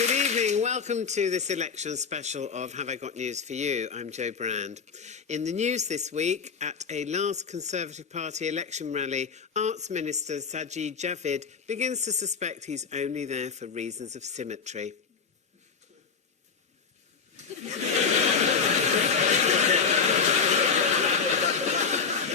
Good evening. Welcome to this election special of Have I Got News for You? I'm Jo Brand. In the news this week, at a last Conservative Party election rally, Arts Minister Sajid Javid begins to suspect he's only there for reasons of symmetry.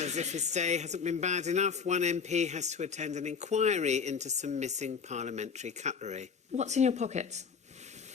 As if his day hasn't been bad enough, one MP has to attend an inquiry into some missing parliamentary cutlery. What's in your pockets?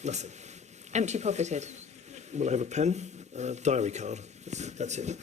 Nothing. Empty-pocketed? Well, I have a pen, a diary card. That's it.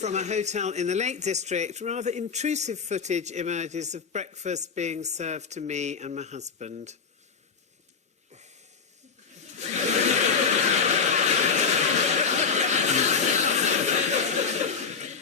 From a hotel in the Lake District, rather intrusive footage emerges of breakfast being served to me and my husband.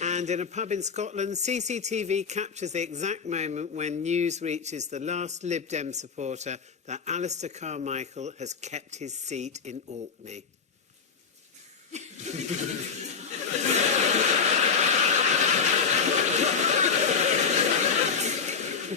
And in a pub in Scotland, CCTV captures the exact moment when news reaches the last Lib Dem supporter that Alistair Carmichael has kept his seat in Orkney.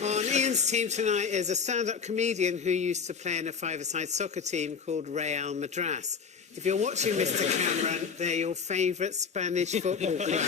On Ian's team tonight is a stand-up comedian who used to play in a five-a-side soccer team called Real Madras. If you're watching, Mr. Cameron, they're your favourite Spanish football club.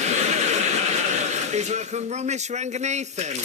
Please welcome Romesh Ranganathan.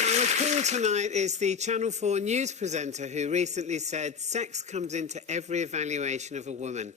And with Paul tonight is the Channel 4 news presenter who recently said sex comes into every evaluation of a woman.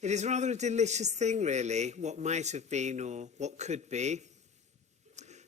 It is rather a delicious thing, really, what might have been or what could be.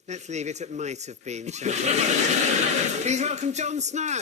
Let's leave it at might have been, shall we? Please welcome Jon Snow.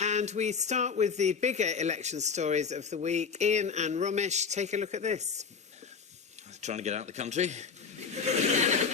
And we start with the bigger election stories of the week. Ian and Romesh, take a look at this. Trying to get out of the country.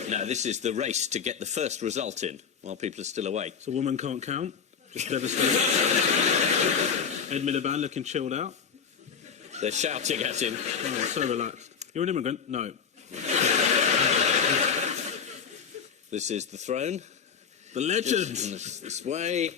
No, this is the race to get the first result in while people are still awake. So a woman can't count? Just devastated. Ed Miliband looking chilled out. They're shouting at him. Oh, so relaxed. You're an immigrant? No. This is the throne. The legend! This way.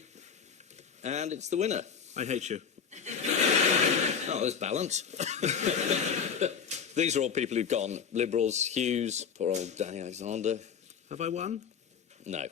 And it's the winner. I hate you. Oh, there's balance. These are all people who've gone. Liberals, Hughes, poor old Danny Alexander. Have I won? No.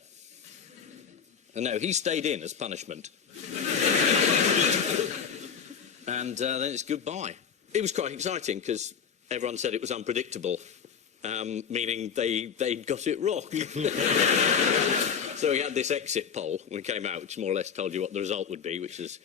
No, he stayed in as punishment. And then it's goodbye. It was quite exciting because everyone said it was unpredictable, meaning they got it wrong. So we had this exit poll when it came out, which more or less told you what the result would be, which is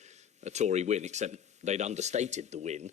a Tory win, except they'd understated the win.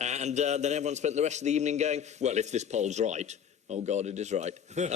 And then everyone spent the rest of the evening going, well, if this poll's right, oh, God, it is right. I'm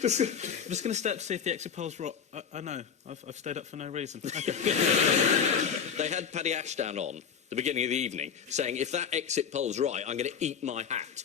just going to step to see if the exit poll's right. I know. I've stayed up for no reason. Okay. They had Paddy Ashdown on at the beginning of the evening saying, if that exit poll's right, I'm going to eat my hat.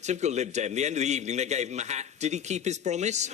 Typical Lib Dem. The end of the evening, they gave him a hat. Did he keep his promise?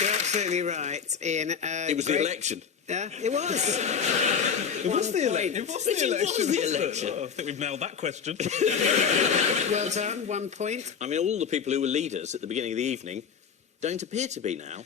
You're absolutely right, Ian. It was the election. Yeah, it was. It was the election. It was the election. Oh, I think we've nailed that question. Well done, 1 point. I mean, all the people who were leaders at the beginning of the evening don't appear to be now.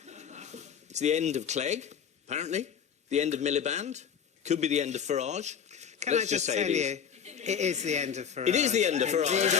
It's the end of Clegg, apparently. The end of Miliband. Could be the end of Farage. Can I just tell you, it is the end of Farage. It is the end of Farage.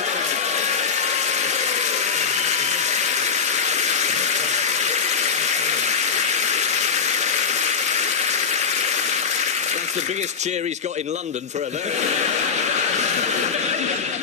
That's the biggest cheer he's got in London for a very...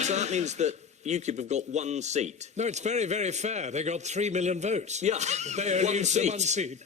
So that means that UKIP have got one seat. No, it's very, very fair. They got 3 million votes. Yeah, They only one seat. One seat.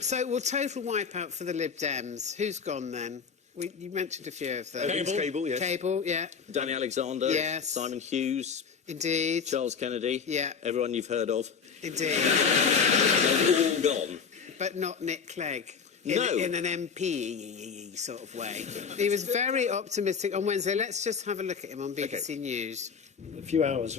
So we'll total wipeout for the Lib Dems. Who's gone then? You mentioned a few of them. Cable, yes. Cable, yeah. Danny Alexander. Yes. Simon Hughes. Indeed. Charles Kennedy. Yeah. Everyone you've heard of. Indeed. They're all gone. But not Nick Clegg. No. In an MP sort of way. He was very optimistic on Wednesday. Let's just have a look at him on BBC News. A few hours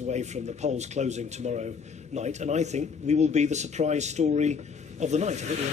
away from the polls closing tomorrow night, and I think we will be the surprise story of the night. I think we'll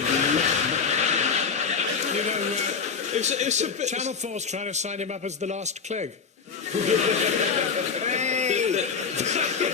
be... You know, it's a bit... Channel 4's trying to sign him up as the last Clegg. Hey!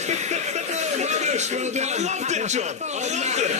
Romesh, well done. I loved it, John. I loved it.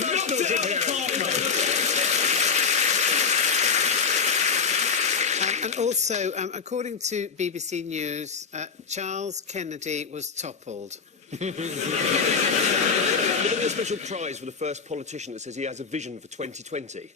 Knocked it out of the park, mate. And also, according to BBC News, Charles Kennedy was toppled. There'll be a special prize for the first politician that says he has a vision for 2020.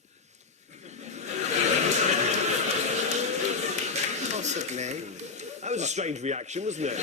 Possibly. That was a strange reaction, wasn't it?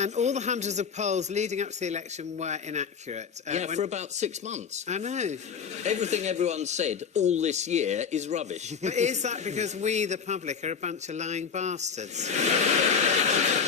And all the hundreds of polls leading up to the election were inaccurate. For about 6 months. I know. Everything everyone said all this year is rubbish. But is that because we, the public, are a bunch of lying bastards?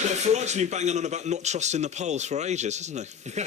Well, Farage's been banging on about not trusting the polls for ages, hasn't he?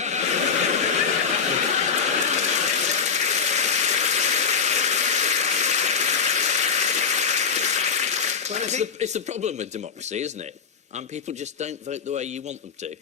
Well, It's the problem with democracy, isn't it? People just don't vote the way you want them to.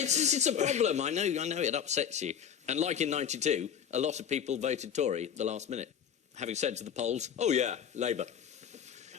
It's a problem. I know it upsets you. And like in '92, a lot of people voted Tory at the last minute, having said to the polls, "Oh yeah, Labour."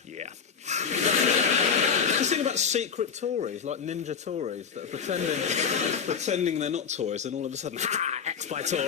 Yeah. This thing about secret Tories, like ninja Tories, that are pretending they're not Tories, and all of a sudden, ha! X by Tory.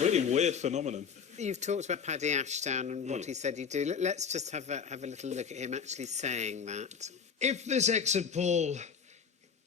Really weird phenomenon. You've talked about Paddy Ashdown and what he said he'd do. Let's just have a little look at him actually saying that. If this exit poll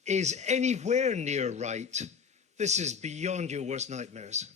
is anywhere near right, this is beyond your worst nightmares.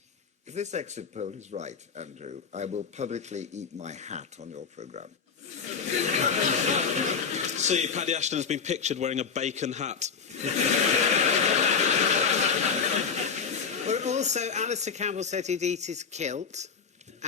If this exit poll is right, Andrew, I will publicly eat my hat on your programme. See, Paddy Ashton has been pictured wearing a bacon hat. Well, also, Alistair Campbell said he'd eat his kilt.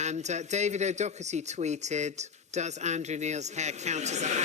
And David O'Doherty tweeted, "Does Andrew Neil's hair count as a hat?"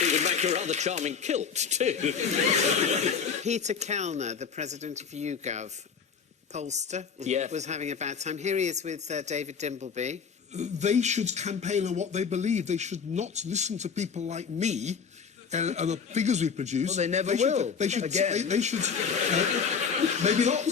It would make a rather charming kilt, too. Peter Kellner, the president of YouGov, pollster, Yeah. was having a bad time. Here he is with David Dimbleby. They should campaign on what they believe. They should not listen to people like me and the figures we produce. Well, they never will. They should. Again. They should. Maybe not.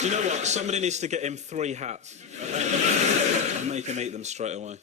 Do you know what? Somebody needs to get him 3 hats and make him eat them straight away.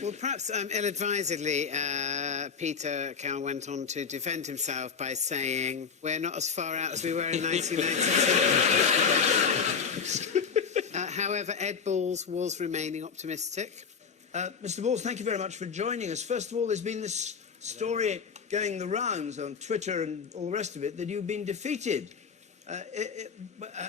Well, perhaps ill-advisedly, Peter Kellner went on to defend himself by saying, "We're not as far out as we were in 1992. However, Ed Balls was remaining optimistic. Mr. Balls, thank you very much for joining us. First of all, there's been this story going the rounds on Twitter and all the rest of it that you've been defeated.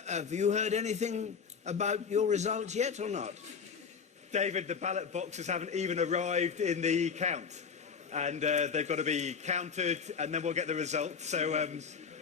Have you heard anything about your results yet or not? David, the ballot boxes haven't even arrived in the count. And they've got to be counted, and then we'll get the results. So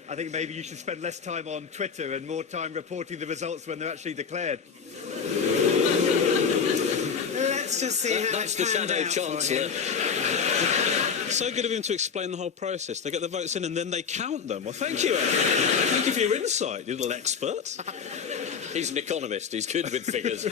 I think maybe you should spend less time on Twitter and more time reporting the results when they're actually declared. Let's just see how That's it the panned Shadow out for Chancellor. him. So good of him to explain the whole process. They get the votes in and then they count them. Well, thank you, Ed. Thank you for your insight, you little expert. He's an economist. He's good with figures.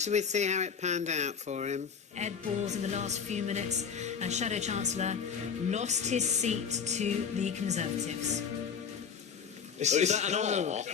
Should we see how it panned out for him? Ed Balls in the last few minutes, and Shadow Chancellor lost his seat to the Conservatives. Is that an R? No.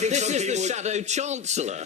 This is the Shadow Chancellor.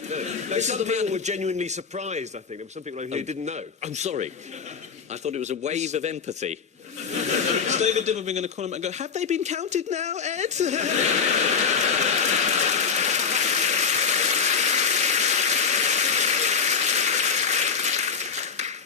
Some people were genuinely surprised, I think. There were some people who didn't know. I'm sorry. I thought it was a wave of empathy. Is David Dimbleby going to call him and go, "Have they been counted now, Ed?"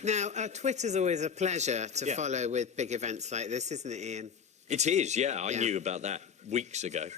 Now, Twitter's always a pleasure to follow with big events like this, isn't it, Ian? It is, yeah. I knew about that weeks ago.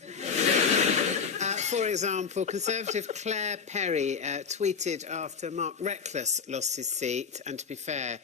For example, Conservative Claire Perry tweeted after Mark Reckless lost his seat, and to be fair,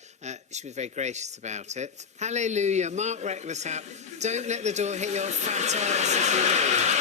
she was very gracious about it. Hallelujah, Mark Reckless out. Don't let the door hit your fat arse as you leave.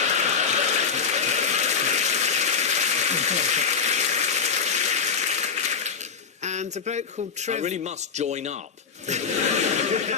And a bloke called Trevor... I really must join up.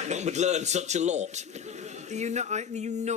One would learn such a lot. Are you not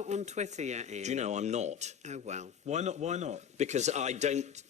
on Twitter yet, Ian? Do you know I'm not? Oh, well. Why not? Why not? Because I don't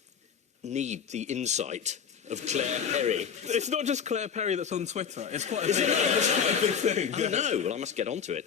need the insight of Claire Perry. It's not just Claire Perry that's on Twitter. It's quite a big thing. Oh, no. Well, I must get onto it.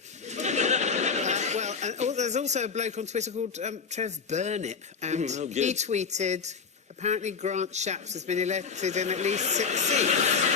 Well, There's also a bloke on Twitter called Trev Burnip. Oh, good. He tweeted, apparently Grant Shapps has been elected in at least 6 seats.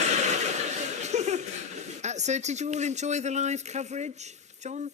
So did you all enjoy the live coverage, John?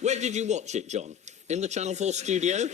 Where did you watch it, John? In the Channel 4 studio?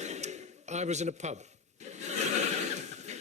I was in a pub.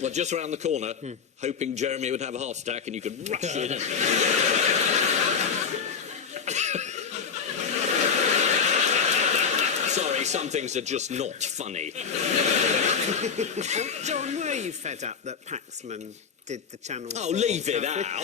Well, just around the corner, hoping Jeremy would have a heart attack and you could rush in. Sorry, some things are just not funny. John, were you fed up that Paxman did the Channel 4 Oh, leave it coverage? out.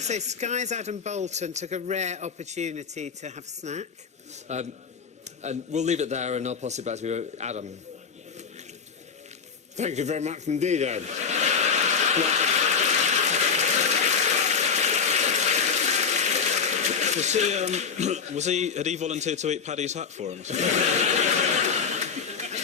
So Sky's Adam Bolton took a rare opportunity to have a snack. And we'll leave it there, and I'll pass it back to Adam. Thank you very much indeed, Ed. Had he volunteered to eat Paddy's hat for him?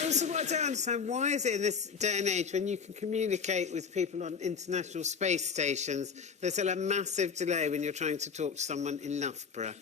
Also, what I don't understand, why is it in this day and age when you can communicate with people on international space stations, there's still a massive delay when you're trying to talk to someone in Loughborough?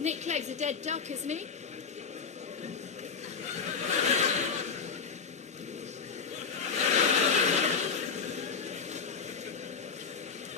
Nick Clegg's a dead duck, isn't he?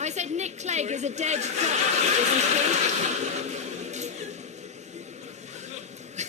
I said Nick Clegg is a dead duck,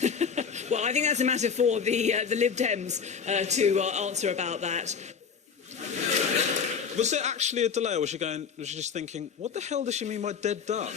isn't he? Well, I think that's a matter for the Lib Dems to answer about that. Was there actually a delay, or was she just thinking, what the hell does she mean by dead duck?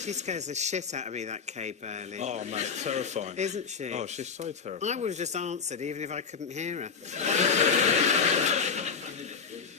She scares the shit out of me, that Kay Burley. Oh, man, terrifying. Isn't she? Oh, she's so terrifying. I would have just answered, even if I couldn't hear her.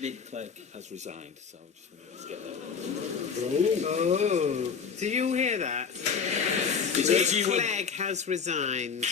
Nick Clegg has resigned, so just let's get that. Oh. Did you all hear that? Nick Clegg has resigned.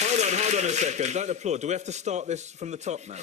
Hold on a second. Don't applaud. Do we have to start this from the top now?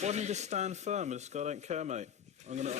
Why don't you just stand firm and just go, I don't care, mate. I'm gonna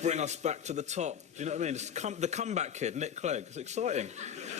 bring us back to the top. Do you know what I mean? The comeback kid, Nick Clegg. It's exciting.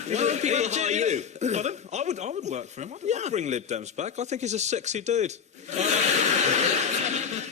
Why would people hire you? Pardon? I would work for him. I'd bring Lib Dems back. I think he's a sexy dude. Do you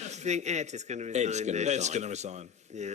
think Ed is going to resign? Ed's going to resign. Yeah.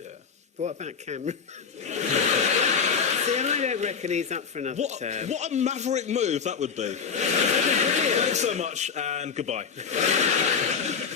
What about Cameron? See, I don't reckon he's up for another term. What a maverick move that would be. Thanks so much, and goodbye.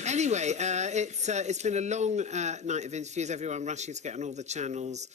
Anyway, it's been a long night of interviews, everyone rushing to get on all the channels.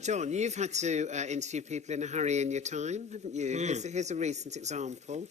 John, you've had to interview people in a hurry in your time, haven't you? Here's a recent example.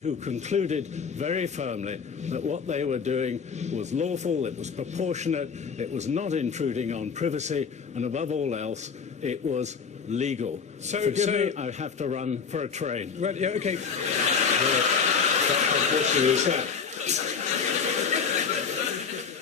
Who concluded very firmly that what they were doing was lawful, it was proportionate, it was not intruding on privacy, and above all else, it was legal. Forgive me, I have to run for a train. Right, yeah, OK. How question is that?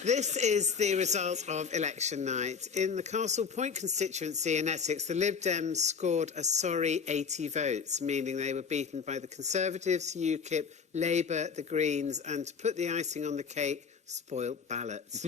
This is the result of election night. In the Castle Point constituency in Essex, the Lib Dems scored a sorry 80 votes, meaning they were beaten by the Conservatives, UKIP, Labour, the Greens, and to put the icing on the cake, spoilt ballots.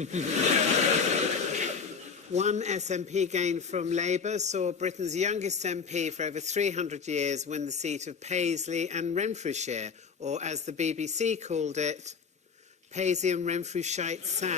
One SNP gain from Labour saw Britain's youngest MP for over 300 years win the seat of Paisley and Renfrewshire, or as the BBC called it, Paisley and Renfrewshire Sound.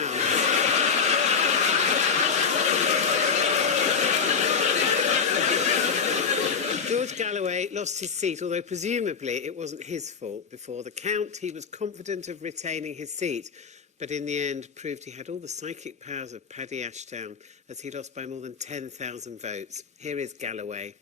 George Galloway lost his seat, although presumably it wasn't his fault. Before the count, he was confident of retaining his seat, but in the end proved he had all the psychic powers of Paddy Ashdown, as he lost by more than 10,000 votes. Here is Galloway,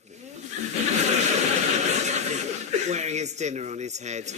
wearing his dinner on his head.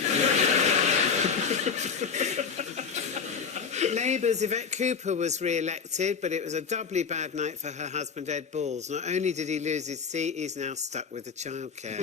Labour's Yvette Cooper was re-elected, but it was a doubly bad night for her husband Ed Balls. Not only did he lose his seat, he's now stuck with the childcare.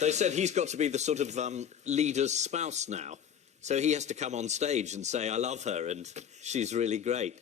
They said he's got to be the sort of leader's spouse now. So he has to come on stage and say, I love her and she's really great.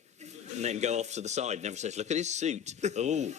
And then go off to the side. Never says, look at his suit. Oh.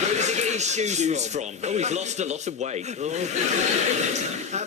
Where does he get his shoes from? Oh, he's lost a lot of weight. Oh.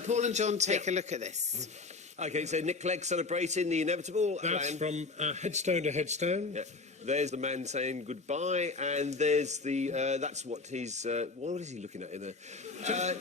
Paul and John, take a look at this. OK, so Nick Clegg celebrating the inevitable. That's from headstone to headstone. Yeah. There's the man saying goodbye, and there's the... that's what he's... what is he looking at in there?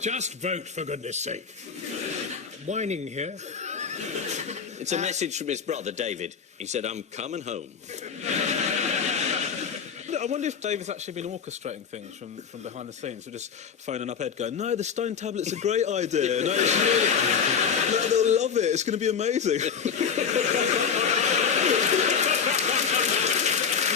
Just vote, for goodness sake. Whining here. It's a message from his brother, David. He said, I'm coming home. I wonder if David's actually been orchestrating things from behind the scenes. We're just phoning up Ed going, no, the stone tablet's a great idea. No, it's really... no, they'll love it. It's going to be amazing.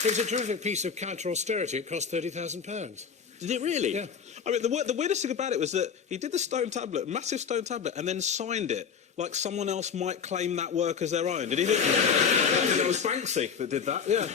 It was a terrific piece of counter-austerity. It cost £30,000. Did it really? Yeah. I mean, the weirdest thing about it was that he did the stone tablet, massive stone tablet, and then signed it like someone else might claim that work as their own. Did he think that was Banksy that did that? Yeah.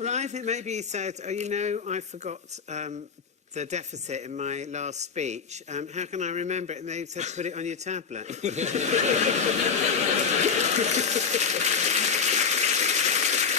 Well, I think maybe he said, oh, you know, I forgot the deficit in my last speech. How can I remember it? And they said, put it on your tablet.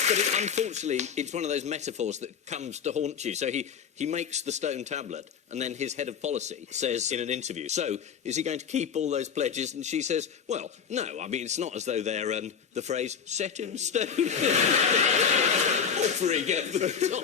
But unfortunately, it's one of those metaphors that comes to haunt you. So he makes the stone tablet, and then his head of policy says in an interview, so, is he going to keep all those pledges? And she says, well, no, I mean, it's not as though they're, the phrase, set in stone. Offering at the top.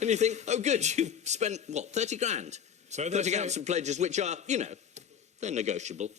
And you think, oh, good, you've spent, what, 30 grand? So putting out some pledges which are, you know, they're negotiable.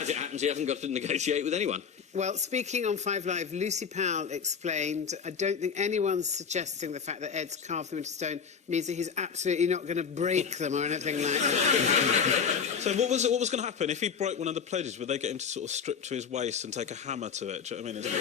As it happens, he hasn't got to negotiate with anyone. Well, speaking on 5 Live, Lucy Powell explained, I don't think anyone's suggesting the fact that Ed's carved them into stone means that he's absolutely not going to break them or anything like that. So what was going to happen? If he broke one of the pledges, would they get him to sort of strip to his waist and take a hammer to it? Do you know what I mean?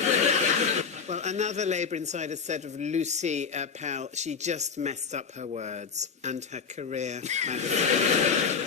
Well, another Labour insider said of Lucy Powell, she just messed up her words and her career.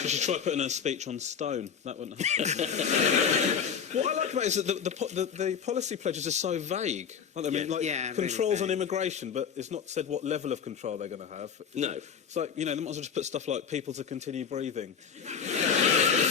She should try putting her speech on stone. That wouldn't happen. What I like about it is that the policy pledges are so vague. Aren't they? I mean, like, controls on immigration, but it's not said what level of control they're going to have. No. It's like, you know, they might as well just put stuff like people to continue breathing.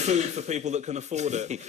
Food for people that can afford it.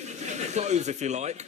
Clothes, if you like.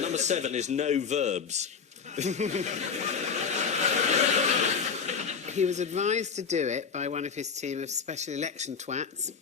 Number 7 is no verbs. He was advised to do it by one of his team of special election twats.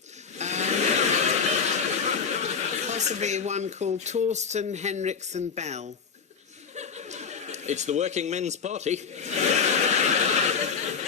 Possibly one called Torsten Henriksen Bell. It's the Working Men's Party.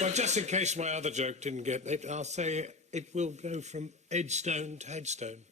Well, just in case my other joke didn't get it, I'll say it will go from Edstone to Headstone.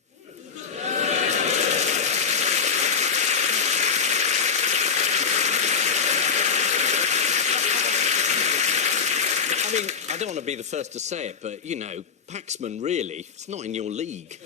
I mean, I don't want to be the first to say it, but, you know, Paxman, really, it's not in your league.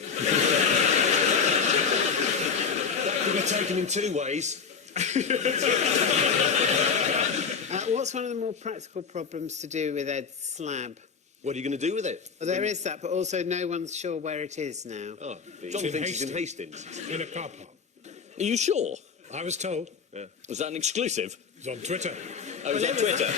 That could be taken in 2 ways. What's one of the more practical problems to do with Ed's slab? What are you going to do with it? Well, there is that, but also no one's sure where it is now. Oh, John thinks it's in Hastings. In a car park. Are you sure? I was told. Yeah. Was that an exclusive? It was on Twitter. Oh, it was on Twitter.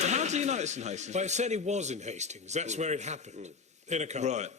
So how do you know it's in Hastings? Well, it said it was in Hastings. That's where it happened. In a car. Right.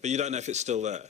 But you don't know if it's still there?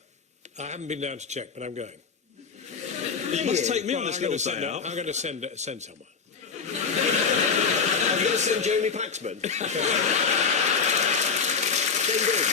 I haven't been down to check, but I'm going. You must take me on this little day out. I'm going to send someone. Are you going to send Jeremy Paxman? Send him.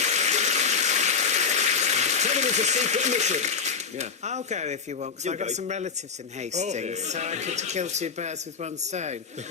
Tell him it's a secret mission. Yeah. I'll go if you want, because I've got some relatives in Hastings, so I could kill 2 birds with 1 stone. Thank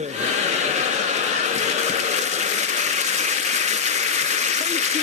you.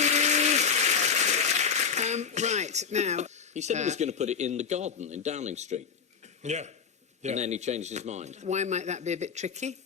Right, now... He said he was going to put it in the garden in Downing Street. Yeah. And then he changed his mind. Why might that be a bit tricky?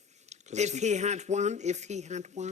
If he had one. If he had one,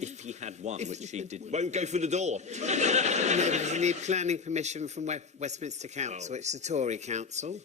which he didn't. Won't go through the door. No, because you need planning permission from Westminster Council, which is the Tory council.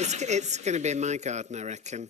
It's going to be in my garden, I reckon.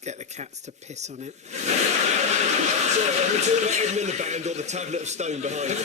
Get the cats to piss on it. So, are we talking about Edmund the band or the tablet of stone behind it?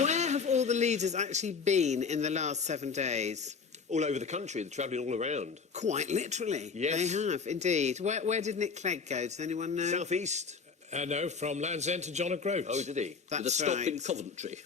Where have all the leaders actually been in the last 7 days? All over the country, they're travelling all around. Quite literally. Yes. They have, indeed. Where did Nick Clegg go? Does anyone know? South East. No, from Land's End to John O'Groats. Oh, did he? That's With a stop right. in Coventry.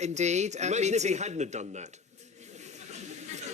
Indeed. Imagine if he hadn't have done that.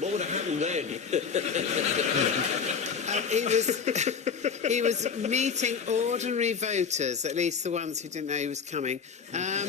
What would have happened then? He was meeting ordinary voters, at least the ones who didn't know he was coming, and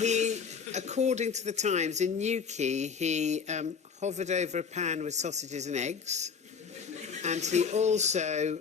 he according to the Times, in Newquay, he hovered over a pan with sausages and eggs, and he also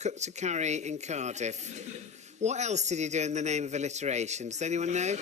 cooked a curry in Cardiff. What else did he do in the name of alliteration? Does anyone know?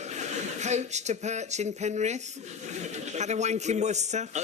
Poached a perch in Penrith? Had a wank in Worcester? I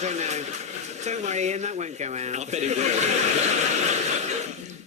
don't know. Don't worry, Ian, that won't go out. I bet it will.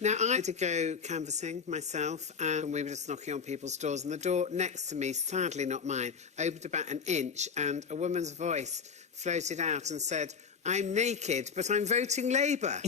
Now, I had to go canvassing myself, and we were just knocking on people's doors, and the door next to me, sadly not mine, opened about an inch, and a woman's voice floated out and said, "I'm naked, but I'm voting Labour."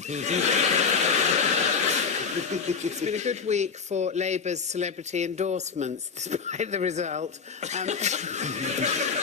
It's been a good week for Labour's celebrity endorsements, despite the result.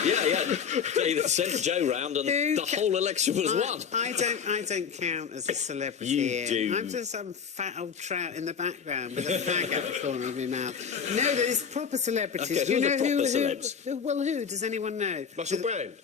Yeah. They sent Joe round and the whole election was won. I don't count as a celebrity. You do. I'm just some fat old trout in the background with a fag out the corner of my mouth. No, there's proper celebrities. Okay, do you who are know the proper celebs? Who? Does anyone know? Russell Brand?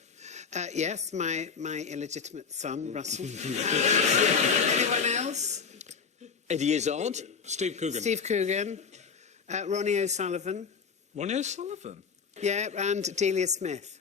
Yes, my illegitimate son, Russell. Anyone else? Eddie Izzard. Steve Coogan. Steve Coogan. Ronnie O'Sullivan. Ronnie O'Sullivan? Yeah, and Delia Smith.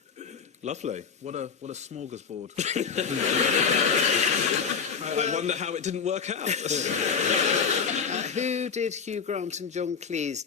Lovely. What a smorgasbord. I wonder how it didn't work out. Who did Hugh Grant and John Cleese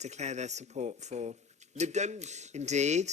declare their support for? Lib Dems? Indeed.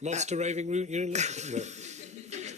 Monster raving root union? No.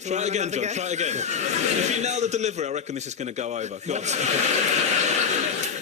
Try it again, John. Try it again. If you nail the delivery, I reckon this is going to go over. Go on.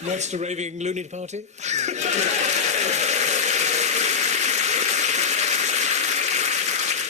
Monster raving loony party?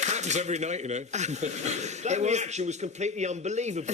Happens every night, you know. That reaction was completely unbelievable.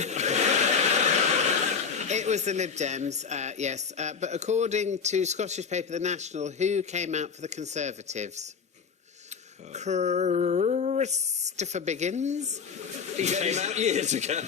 It was the Lib Dems, yes. But according to Scottish paper The National, who came out for the Conservatives? Christopher Biggins. He came out years ago.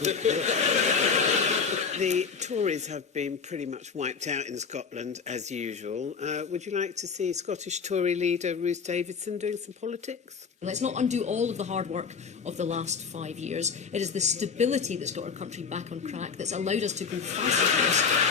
The Tories have been pretty much wiped out in Scotland, as usual. Would you like to see Scottish Tory leader Ruth Davidson doing some politics? Let's not undo all of the hard work of the last 5 years. It is the stability that's got our country back on track that's allowed us to go faster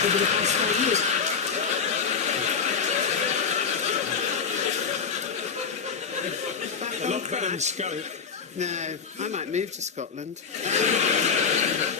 over the past 5 years. A lot better than skunk. No, I might move to Scotland.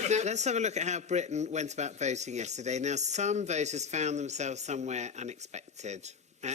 Now, let's have a look at how Britain went about voting yesterday. Now, some voters found themselves somewhere unexpected.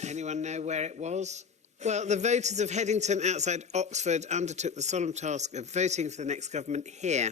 Anyone know where it was? Well, the voters of Headington outside Oxford undertook the solemn task of voting for the next government here.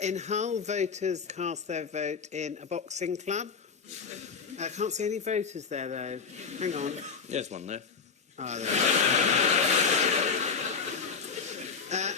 In Hull, voters cast their vote in a boxing club. I can't see any voters there, though. Hang on. There's one there. Oh, there.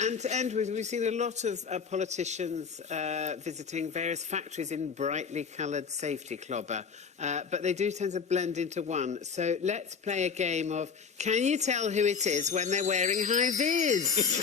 And to end with, we've seen a lot of politicians visiting various factories in brightly coloured safety clobber, but they do tend to blend into one. So let's play a game of, can you tell who it is when they're wearing high-vis?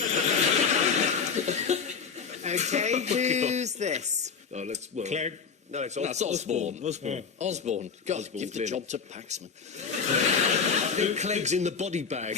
OK, who's this? Oh, let's... Well, Clegg. no, it's That's Osborne. Osborne. Osborne. God, Osborne, give the clearly. job to Paxman. I think Clegg's in the body bag.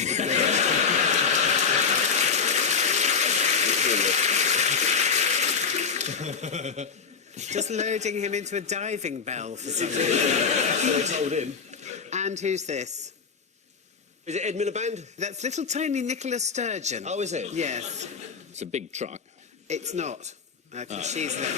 Just loading him into a diving bell for some reason. That's what I told him. And who's this? Is it Ed Miliband? That's little tiny Nicola Sturgeon. Oh, is it? Yes. It's a big truck. It's not. She's there.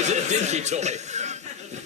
Is it a dinky toy?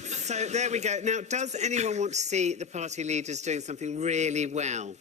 So there we go. Now, does anyone want to see the party leaders doing something really well?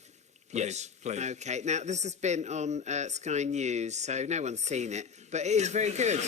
Yes, please. OK. Now, this has been on Sky News, so no one's seen it, but it is very good.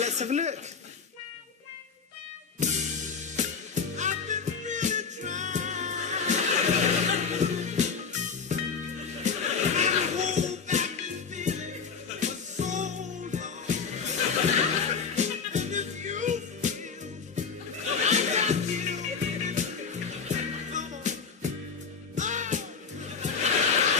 Let's have a look.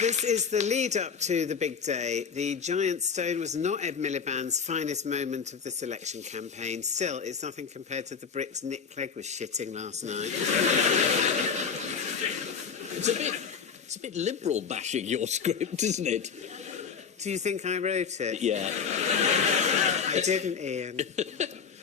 This is the lead-up to the big day. The giant stone was not Ed Miliband's finest moment of this election campaign. Still, it's nothing compared to the bricks Nick Clegg was shitting last night. It's a bit liberal bashing your script, isn't it? Do you think I wrote it? Yeah. I didn't, Ian.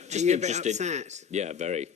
Just Are you interested. a bit upset? Yeah, very.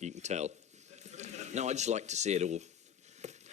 You can tell. No, I just like to see it all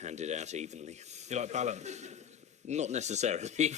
handed out evenly. You like balance? Not necessarily.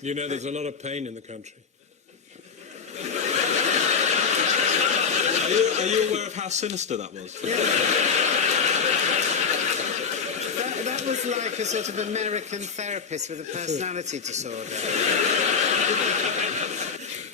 You know, there's a lot of pain in the country. Are you aware of how sinister that was? Yeah. That was like a sort of American therapist with a personality disorder.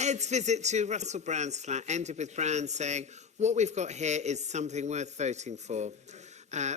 Ed's visit to Russell Brand's flat ended with Brand saying, "What we've got here is something worth voting for,"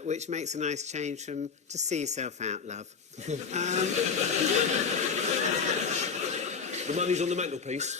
which makes a nice change from "to see yourself out, love." The money's on the mantelpiece.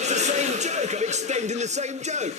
It's the same joke. I'm extending the same joke.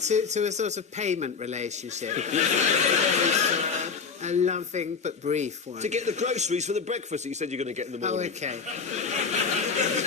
To a sort of payment relationship. A loving but brief one. To get the groceries for the breakfast that you said you're going to get in the Oh, morning. OK.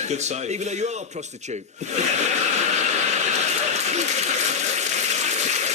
Good save. Even though you are a prostitute.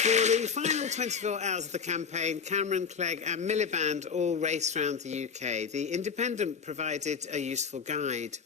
For the final 24 hours of the campaign, Cameron, Clegg and Miliband all raced around the UK. The Independent provided a useful guide.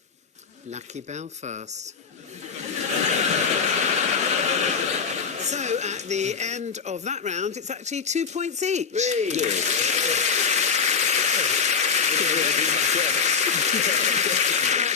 Lucky Belfast. So, at the end of that round, it's actually 2 points each.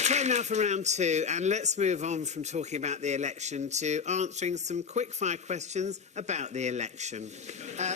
Time now for round two, and let's move on from talking about the election to answering some quick-fire questions about the election.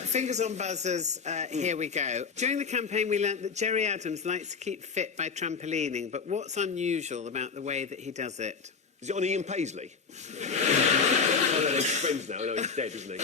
Fingers on buzzers, here we go. During the campaign, we learnt that Jerry Adams likes to keep fit by trampolining, but what's unusual about the way that he does it? Is it on Ian Paisley? I know they're friends now. I know he's dead, isn't he?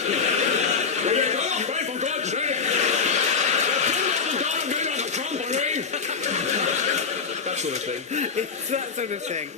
For God's sake! That sort of thing. It's that sort of thing.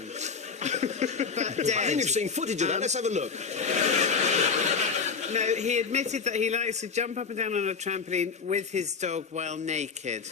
But dead. I think you've seen footage of that. Let's have a look. No, he admitted that he likes to jump up and down on a trampoline with his dog while naked.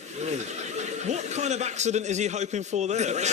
What kind of accident is he hoping for there?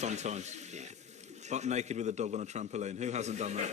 Fun times. Yeah. Butt naked with a dog on a trampoline. Who hasn't done that?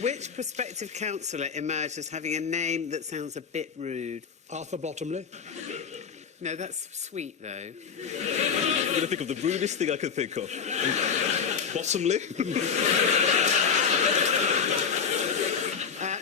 Which prospective councillor emerged as having a name that sounds a bit rude? Arthur Bottomley? No, that's sweet, though. I'm going to think of the rudest thing I could think of. Bottomley?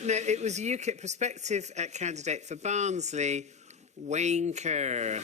No, it was UKIP prospective candidate for Barnsley, Wayne Kerr.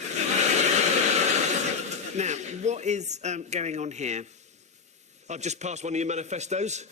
Now, what is going on here? I've just passed one of your manifestos.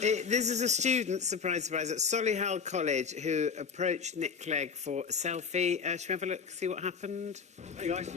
This is a student, surprise, surprise, at Solihull College who approached Nick Clegg for a selfie. Shall we have a look, see what happened? Hey, guys.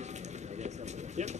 Yep.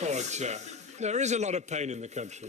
Poor chap. There is a lot of pain in the country.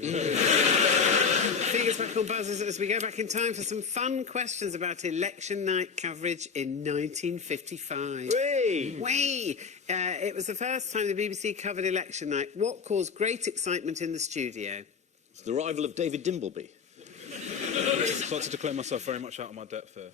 Fingers back on buzzers as we go back in time for some fun questions about election night coverage in 1955. Whee! It was the first time the BBC covered election night. What caused great excitement in the studio? It's the arrival of David Dimbleby. I'd like to declare myself very much out of my depth there.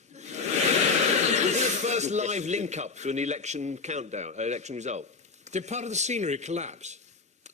Was it the first live link-up to an election countdown, election result? Did part of the scenery collapse?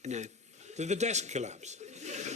No. Did the desk collapse?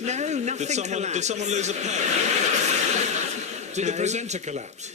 No, nothing collapsed. Did someone lose a pen? Did the presenter collapse?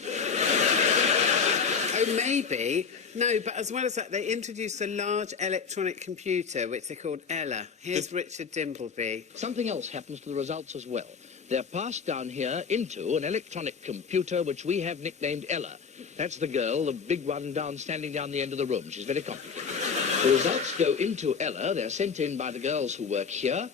Oh, maybe. No, but as well as that, they introduced a large electronic computer, which they called Ella. Here's Richard Dimbleby. Something else happens to the results as well. They're passed down here into an electronic computer, which we have nicknamed Ella. That's the girl, the big one standing down the end of the room. She's very complicated. The results go into Ella. They're sent in by the girls who work here.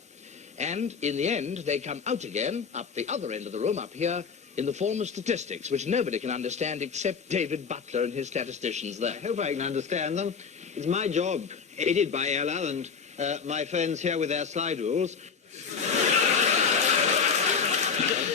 And in the end, they come out again, up the other end of the room, up here, in the form of statistics, which nobody can understand except David Butler and his statisticians there. I hope I can understand them. It's my job, aided by Ella and my friends here with their slide rules.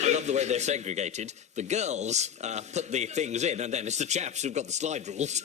I love the way they're segregated. The girls put the things in, and then it's the chaps who've got the slide rules.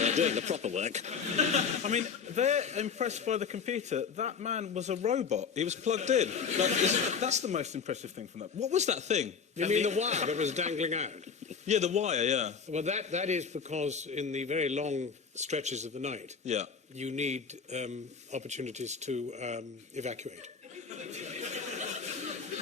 They're doing the proper work. I mean, they're impressed by the computer. That man was a robot. He was plugged in. That's the most impressive thing from that. What was that thing? You mean the wire that was dangling out? Yeah, the wire, yeah. Well, that is because in the very long stretches of the night, Yeah. you need opportunities to evacuate.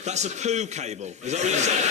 That's a poo cable. Is that what you're saying?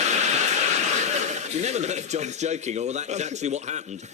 You never know if John's joking or that's actually what happened.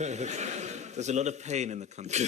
There's a lot of pain in the country.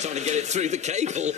Trying to get it through the cable.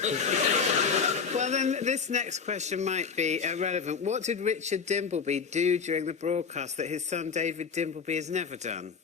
Well, then, this next question might be relevant. What did Richard Dimbleby do during the broadcast that his son David Dimbleby has never done?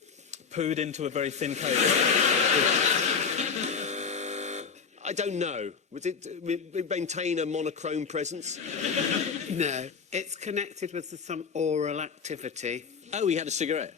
Pooed into a very thin cable. I don't know. Was it maintain a monochrome presence? No. It's connected with some oral activity. Oh, he had a cigarette?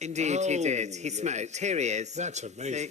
Indeed, he did. He smoked. Here he is. That's amazing. See?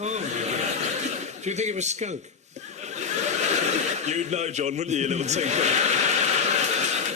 Oh, my God. Do you think it was skunk? You'd know, John, wouldn't you, you little tinker?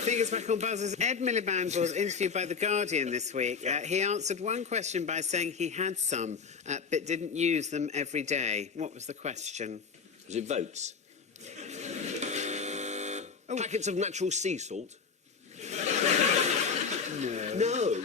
Fingers back on buzzers. Ed Miliband was interviewed by The Guardian this week. He answered one question by saying he had some, but didn't use them every day. What was the question? Was it votes? Packets of natural sea salt? No. No.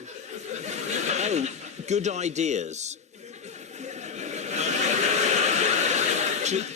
Oh, good ideas.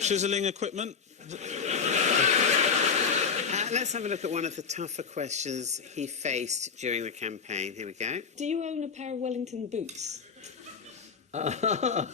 Chiselling equipment? Let's have a look at one of the tougher questions he faced during the campaign. Here we go. Do you own a pair of Wellington boots? That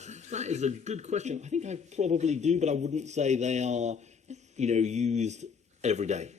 is a good question. I think I probably do, but I wouldn't say they are, you know, used every day.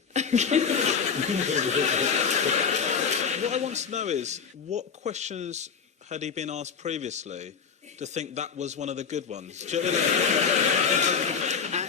What I want to know is, what questions had he been asked previously to think that was one of the good ones? Do you know what I mean?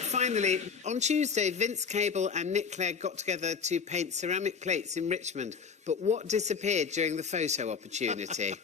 Finally, on Tuesday, Vince Cable and Nick Clegg got together to paint ceramic plates in Richmond. But what disappeared during the photo opportunity?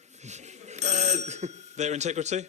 Their integrity?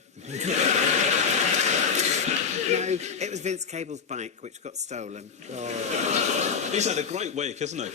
No, it was Vince Cable's bike, which got stolen. Oh. He's had a great week, hasn't he?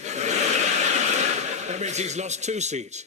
That means he's lost 2 seats.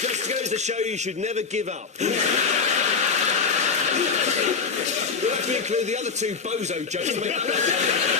Just goes to show you should never give up. We'll have to include the other 2 bozo jokes to make that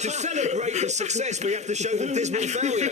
to celebrate the success, we have to show the dismal failure.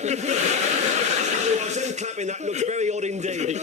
Otherwise, then clapping that looks very odd indeed.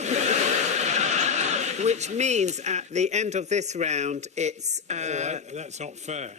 Which means at the end of this round, it's... that's not fair.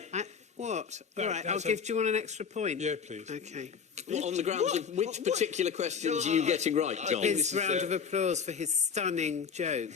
What? That- All right, that's I'll give you an extra point. Yeah, please. OK. What, on the grounds of which particular questions are you getting right, John? His round of applause for his stunning joke.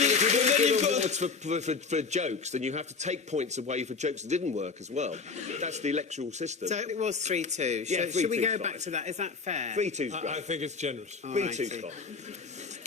If you don't give awards for jokes, then you have to take points away for jokes that didn't work as well. That's the electoral system. So it was 3-2. Yeah, Should we 3-2 go 's back fine. to that? Is that fair? 3-2's I great. think it's generous. 3-2's fine.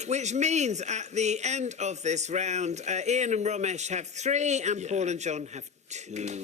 Which means at the end of this round, Ian and Romesh have 3 and Paul and John have 2.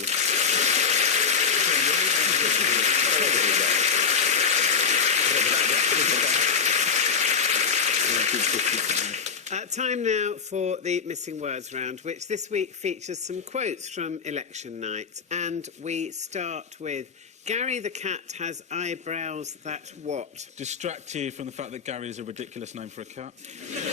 Time now for the Missing Words round, which this week features some quotes from election night. And we start with, Gary the cat has eyebrows that what? Distract you from the fact that Gary is a ridiculous name for a cat.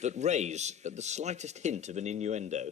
That raise at the slightest hint of an innuendo.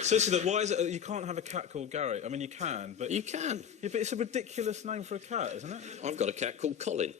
Seriously, though, why is it you can't have a cat called Gary? I mean, you can, but... You can. Yeah, but it's a ridiculous name for a cat, isn't it? I've got a cat called Colin.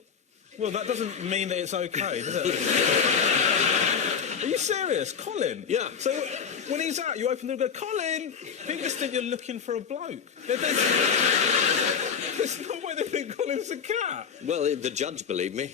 Well, that doesn't mean that it's OK, does it? Are you serious? Colin? Yeah. So when he's out, you open the door and go, Colin! People just think you're looking for a bloke. There's no way they think Colin's a cat. Well, the judge believed me.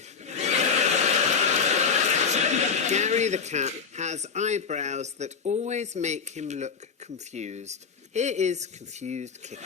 Gary the cat has eyebrows that always make him look confused. Here is Confused Kicker.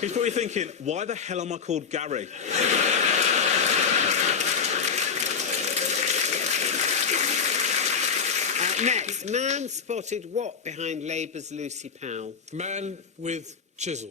He's probably thinking, why the hell am I called Gary? Next, man spotted what behind Labour's Lucy Powell? Man with chisel.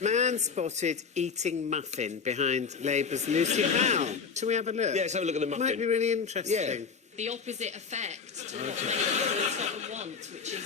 Man spotted eating muffin behind Labour's Lucy Powell. Shall we have a look? Yeah, let's have a look at the muffin. Might be really interesting. Yeah. The opposite effect to what many people in Scotland want, which is...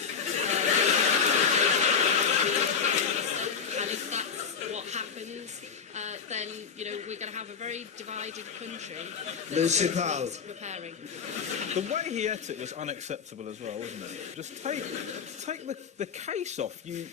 and if that's what happens, then, you know, we're going to have a very divided country. Lucy Powell. Preparing. The way he ate it was unacceptable as well, wasn't it? Just take the case off, you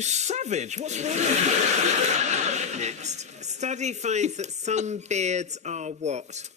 savage. What's wrong with you? Next. Study finds that some beards are what?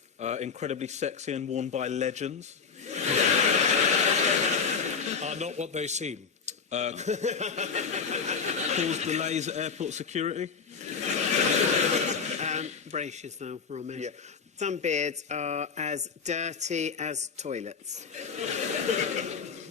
Incredibly sexy and worn by legends. Are not what they seem. Cause delays at airport security. Bracious now, Romesh. Yeah. Some beards are as dirty as toilets.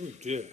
Oh, dear.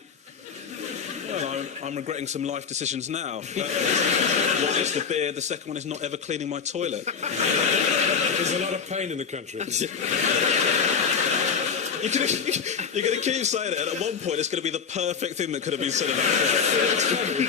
Well, I'm regretting some life decisions now. One is the beard, the second one is not ever cleaning my toilet. There's a lot of pain in the country. You're going to keep saying it, and at one point it's going to be the perfect thing that could have been said about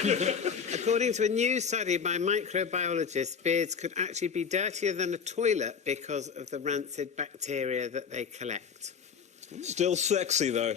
it. According to a new study by microbiologists, beards could actually be dirtier than a toilet because of the rancid bacteria that they collect. Still sexy, though.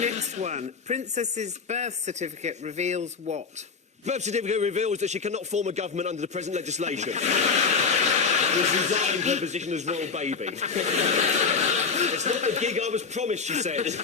Next one. Princess's birth certificate reveals what? Birth certificate reveals that she cannot form a government under the present legislation. Was resigning her position as royal baby. It's not the gig I was promised, she said.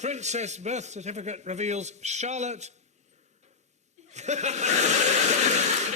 Princess birth certificate reveals Charlotte.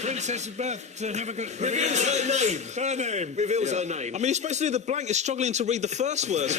Princess birth certificate reveals her name. Her name. Reveals her name. I mean, you're supposed to do the blank. You're struggling to read the first words.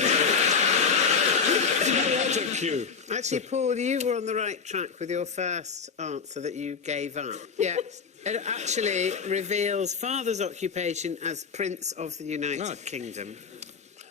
Actually, Paul, you were on the right track with your first answer that you gave up. Yeah. It actually reveals father's occupation as Prince of the United Kingdom.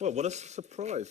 Well, what a surprise.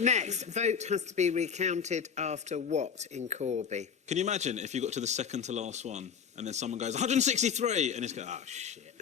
Next, vote has to be recounted after what in Corby? Can you imagine if you got to the second to last one and then someone goes 163 and it's going, oh shit.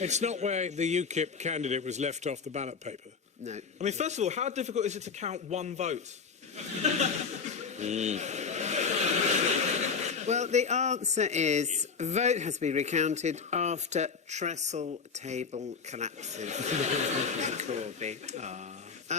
It's not where the UKIP candidate was left off the ballot paper. No. I mean, first of all, how difficult is it to count one vote? Well, the answer is vote has to be recounted after trestle table collapses in Corby.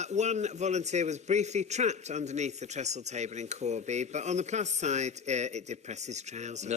One volunteer was briefly trapped underneath the trestle table in Corby, but on the plus side, it did press his trousers.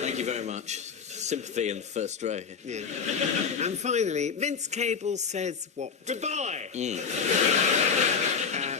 Thank you very much. Sympathy in the first row here. Yeah. And finally, Vince Cable says what? Goodbye!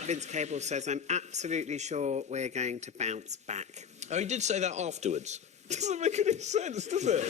Vince Cable says, I'm absolutely sure we're going to bounce back. Oh, he did say that afterwards. Doesn't make any sense, does it?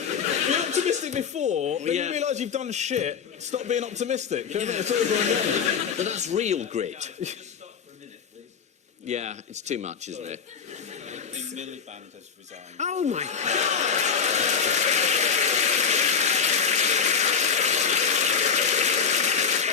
You're optimistic before, then you realise you've done shit, stop being optimistic. Yeah. It's all going wrong. But that's real grit. Yeah, it's too much, isn't it? The Miliband has resigned. Oh, my God!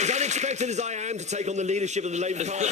As unexpected as I am to take on the leadership of the Labour Party,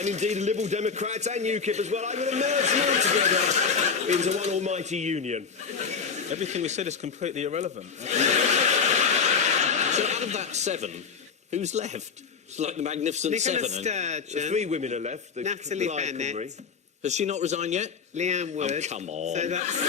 and indeed the Liberal Democrats and UKIP as well, I'm going to merge them all together into one almighty union. Everything we said is completely irrelevant. So out of that 7, who's left? It's like the Magnificent Nicola Seven. Sturgeon. 3 women are left. Natalie Bennett. Has she not resigned yet? Leanne Wood. Oh, come on. So that's...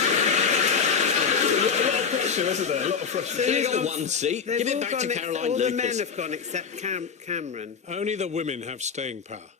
A lot of pressure, isn't there? A lot of pressure. They got one seat. Give it back to Caroline All Lucas. the men have gone except Cameron. Only the women have staying power.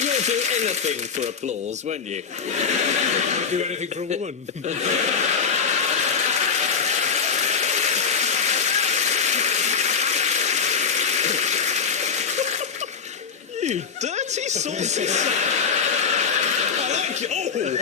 You'll do anything for applause, won't you? I'd do anything for a woman. You dirty, saucy son. I like you. Oh!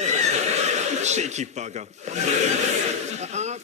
Cheeky bugger.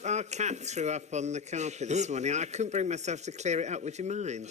Our cat threw up on the carpet this morning. I couldn't bring myself to clear it up. Would you mind?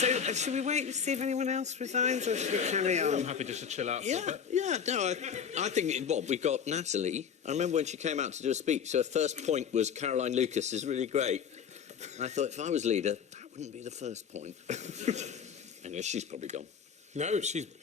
So, should we wait to see if anyone else resigns, or should we carry on? I'm happy just to chill out for a bit. Yeah, no, I think, we've got Natalie. I remember when she came out to do a speech, so her first point was Caroline Lucas is really great. And I thought, if I was leader, that wouldn't be the first point. Anyway, she's probably gone. No,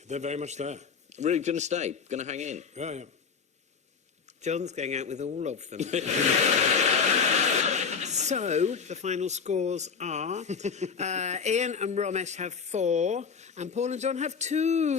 they're very much there. Really going to stay? Going to hang in? Yeah, yeah. John's going out with all of them. So, the final scores are Ian and Romesh have 4, and Paul and John have 2.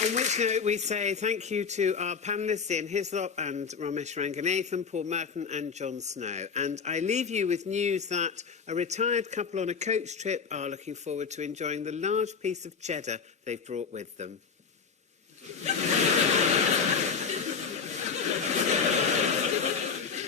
On which note, we say thank you to our panellists, Ian Hislop and Romesh Ranganathan, Paul Merton and Jon Snow. And I leave you with news that a retired couple on a coach trip are looking forward to enjoying the large piece of cheddar they've brought with them.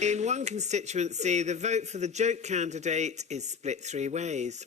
In one constituency, the vote for the joke candidate is split 3 ways.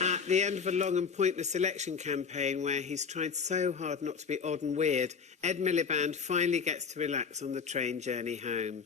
At the end of a long and pointless election campaign where he's tried so hard not to be odd and weird, Ed Miliband finally gets to relax on the train journey home.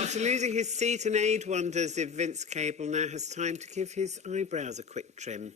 After losing his seat, an aide wonders if Vince Cable now has time to give his eyebrows a quick trim.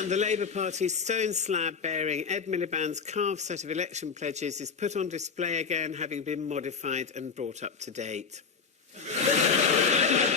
And the Labour Party's stone slab bearing Ed Miliband's carved set of election pledges is put on display again, having been modified and brought up to date.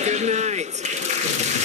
Good night.